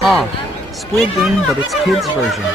Ha! Squid Game, but it's kids version.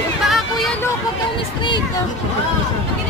Yung paa ko yan, no? Pagka straight.